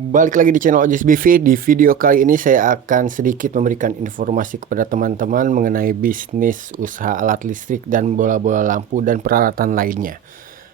Balik lagi di channel Ojs BV. Di video kali ini saya akan sedikit memberikan informasi kepada teman-teman mengenai bisnis usaha alat listrik dan bola-bola lampu dan peralatan lainnya.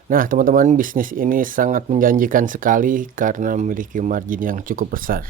Nah, teman-teman, bisnis ini sangat menjanjikan sekali karena memiliki margin yang cukup besar.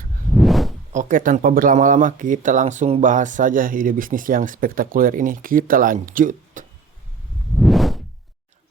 Oke, tanpa berlama-lama kita langsung bahas saja ide bisnis yang spektakuler ini. Kita lanjut.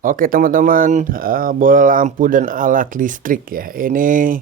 Oke teman-teman, bola lampu dan alat listrik ya. Ini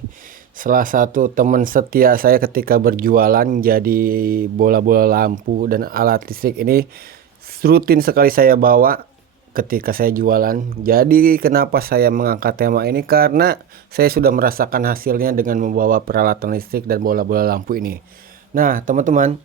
salah satu teman setia saya ketika berjualan. Jadi bola-bola lampu dan alat listrik ini rutin sekali saya bawa ketika saya jualan. Jadi kenapa saya mengangkat tema ini? Karena saya sudah merasakan hasilnya dengan membawa peralatan listrik dan bola-bola lampu ini. Nah teman-teman,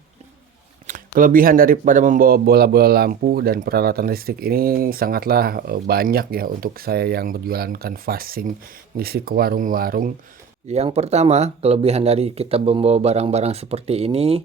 kelebihan daripada membawa bola-bola lampu dan peralatan listrik ini sangatlah banyak ya untuk saya yang berjualan canvassing, ngisi ke warung-warung. Yang pertama, kelebihan dari kita membawa barang-barang seperti ini,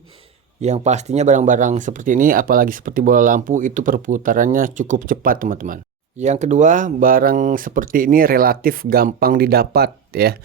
yang pastinya barang-barang seperti ini, apalagi seperti bola lampu, itu perputarannya cukup cepat teman-teman. Yang kedua, barang seperti ini relatif gampang didapat ya.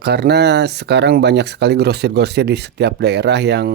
Karena sekarang banyak sekali grosir-grosir di setiap daerah yang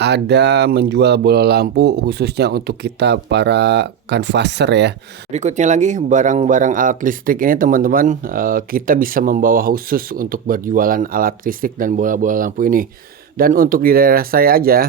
ada menjual bola lampu khususnya untuk kita para canvasser ya. Berikutnya lagi barang-barang alat listrik ini teman-teman, kita bisa membawa khusus untuk berjualan alat listrik dan bola-bola lampu ini. Dan untuk di daerah saya aja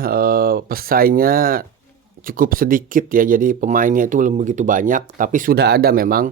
pesaingnya cukup sedikit ya, jadi pemainnya itu belum begitu banyak, tapi sudah ada memang.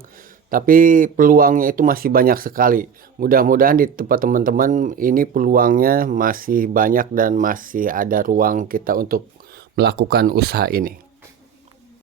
Tapi peluangnya itu masih banyak sekali. Mudah-mudahan di tempat teman-teman ini peluangnya masih banyak dan masih ada ruang kita untuk melakukan usaha ini.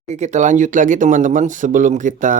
Oke, kita lanjut lagi teman-teman. Sebelum kita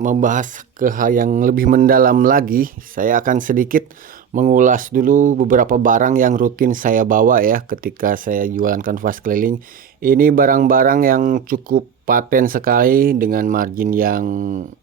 membahas ke hal yang lebih mendalam lagi, saya akan sedikit mengulas dulu beberapa barang yang rutin saya bawa ya ketika saya jualan kanvas keliling. Ini barang-barang yang cukup paten sekali dengan margin yang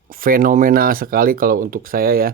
fenomenal sekali kalau untuk saya ya.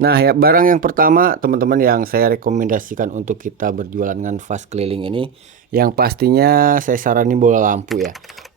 Nah ya, barang yang pertama teman-teman yang saya rekomendasikan untuk kita berjualan kanvas keliling ini, yang pastinya saya saranin bola lampu ya.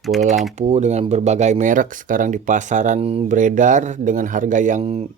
Bola lampu dengan berbagai merek sekarang di pasaran beredar dengan harga yang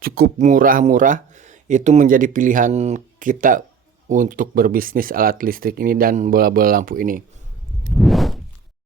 cukup murah-murah, itu menjadi pilihan kita untuk berbisnis alat listrik ini dan bola-bola lampu ini.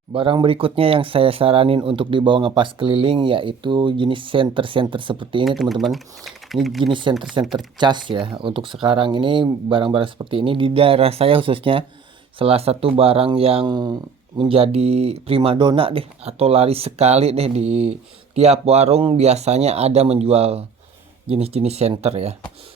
Barang berikutnya yang saya saranin untuk dibawa ngepas keliling yaitu jenis senter-senter seperti ini teman-teman. Ini jenis senter-senter cas ya. Untuk sekarang ini barang-barang seperti ini di daerah saya khususnya salah satu barang yang menjadi primadona deh, atau laris sekali deh. Di tiap warung biasanya ada menjual jenis-jenis senter ya.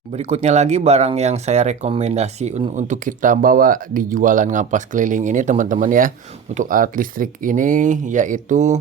Berikutnya lagi barang yang saya rekomendasi untuk kita bawa di jualan ngapas keliling ini teman-teman ya, untuk alat listrik ini yaitu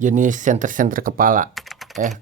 jenis senter-senter kepala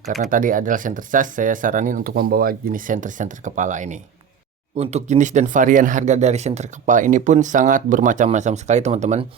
karena tadi adalah senter cas, saya saranin untuk membawa jenis senter-senter kepala ini. Untuk jenis dan varian harga dari senter kepala ini pun sangat bermacam-macam sekali teman-teman.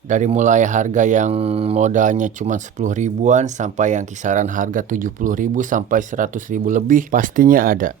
Dari mulai harga yang modalnya cuma 10 ribuan sampai yang kisaran harga 70 ribu sampai 100 ribu lebih pastinya ada.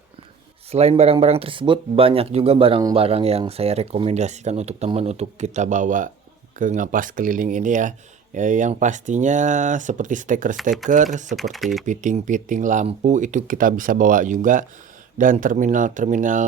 Selain barang-barang tersebut, banyak juga barang-barang yang saya rekomendasikan untuk teman untuk kita bawa ke ngapas keliling ini ya. Yang pastinya seperti steker-steker, seperti fitting-fitting lampu itu kita bisa bawa juga. Dan terminal-terminal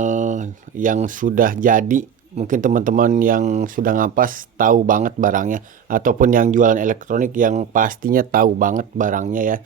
yang sudah jadi, mungkin teman-teman yang sudah ngapas tahu banget barangnya, ataupun yang jualan elektronik yang pastinya tahu banget barangnya ya.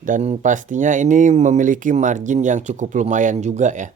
Dan pastinya ini memiliki margin yang cukup lumayan juga ya.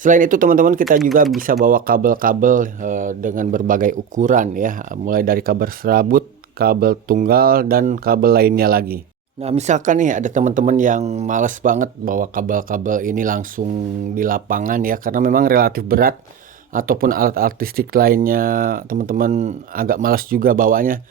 Selain itu teman-teman, kita juga bisa bawa kabel-kabel dengan berbagai ukuran ya, mulai dari kabel serabut, kabel tunggal, dan kabel lainnya lagi. Nah misalkan nih ada teman-teman yang males banget bawa kabel-kabel ini langsung di lapangan ya, karena memang relatif berat, ataupun alat-alat listrik lainnya teman-teman agak malas juga bawanya.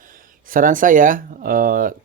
Saran saya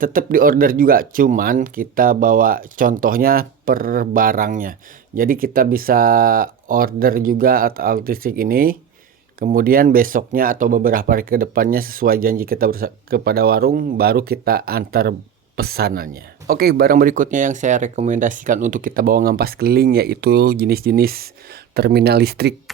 tetap di order juga, cuman kita bawa contohnya per barangnya. Jadi kita bisa order juga alat listrik ini, kemudian besoknya atau beberapa hari ke depannya sesuai janji kita kepada warung, baru kita antar pesanannya. Oke, barang berikutnya yang saya rekomendasikan untuk kita bawa ngampas keliling yaitu jenis-jenis terminal listrik.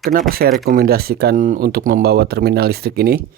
Kenapa saya rekomendasikan untuk membawa terminal listrik ini?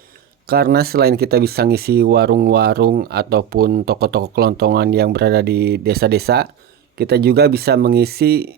Karena selain kita bisa ngisi warung-warung ataupun toko-toko kelontongan yang berada di desa-desa, kita juga bisa mengisi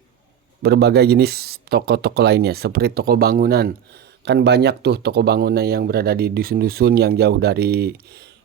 berbagai jenis toko-toko lainnya seperti toko bangunan. Kan banyak tuh toko bangunan yang berada di dusun-dusun yang jauh dari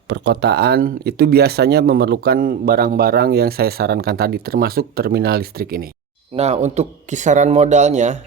perkotaan, itu biasanya memerlukan barang-barang yang saya sarankan tadi termasuk terminal listrik ini. Nah, untuk kisaran modalnya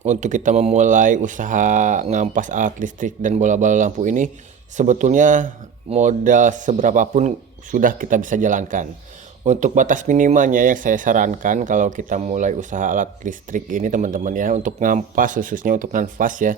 untuk kita memulai usaha ngampas alat listrik dan bola-bola lampu ini sebetulnya modal seberapapun sudah kita bisa jalankan. Untuk batas minimalnya yang saya sarankan kalau kita mulai usaha alat listrik ini teman-teman ya, untuk ngampas khususnya untuk nganvas ya,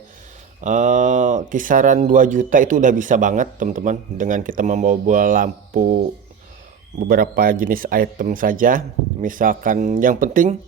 kisaran 2 juta itu udah bisa banget teman-teman dengan kita membawa bola lampu beberapa jenis item saja. Misalkan yang penting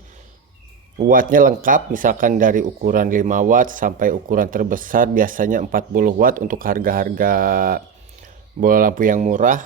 wattnya lengkap, misalkan dari ukuran 5 watt sampai ukuran terbesar biasanya 40 watt. Untuk harga-harga bola lampu yang murah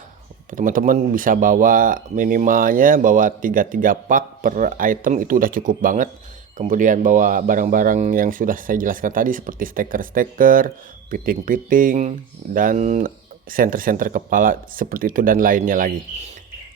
teman-teman bisa bawa minimalnya bawa 3 pak per item, itu udah cukup banget. Kemudian bawa barang-barang yang sudah saya jelaskan tadi seperti steker-steker, piting-piting, dan senter-senter kepala seperti itu dan lainnya lagi.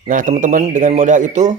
Nah teman-teman, dengan modal itu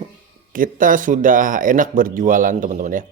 kita sudah enak berjualan teman-teman ya.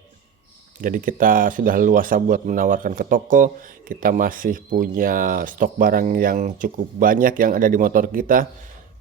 Jadi kita sudah luasa buat menawarkan ke toko, kita masih punya stok barang yang cukup banyak yang ada di motor kita,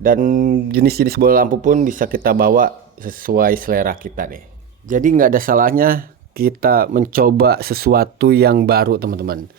dan jenis-jenis bola lampu pun bisa kita bawa sesuai selera kita deh. Jadi nggak ada salahnya kita mencoba sesuatu yang baru teman-teman.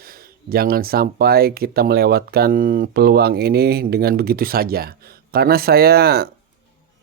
Jangan sampai kita melewatkan peluang ini dengan begitu saja. Karena saya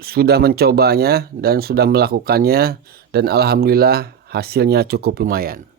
sudah mencobanya dan sudah melakukannya dan alhamdulillah hasilnya cukup lumayan.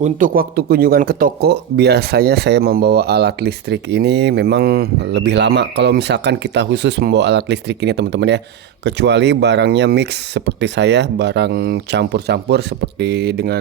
Untuk waktu kunjungan ke toko biasanya saya membawa alat listrik ini memang lebih lama kalau misalkan kita khusus membawa alat listrik ini teman-teman ya. Kecuali barangnya mix seperti saya, barang campur-campur seperti dengan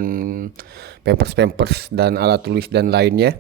pampers dan alat tulis dan lainnya.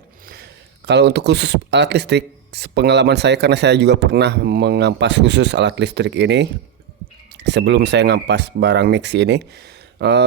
Kalau untuk khusus alat listrik, pengalaman saya karena saya juga pernah mengampas khusus alat listrik ini sebelum saya ngampas barang mix ini,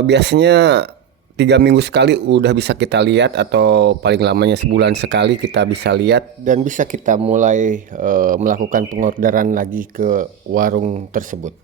biasanya 3 minggu sekali udah bisa kita lihat, atau paling lamanya sebulan sekali kita bisa lihat dan bisa kita mulai melakukan pengorderan lagi ke warung tersebut.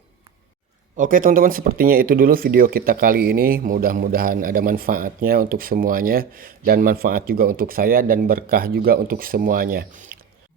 Oke teman-teman, sepertinya itu dulu video kita kali ini. Mudah-mudahan ada manfaatnya untuk semuanya dan manfaat juga untuk saya dan berkah juga untuk semuanya.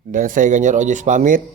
Dan saya Ganjar Ojis pamit.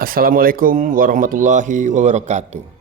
Assalamualaikum warahmatullahi wabarakatuh.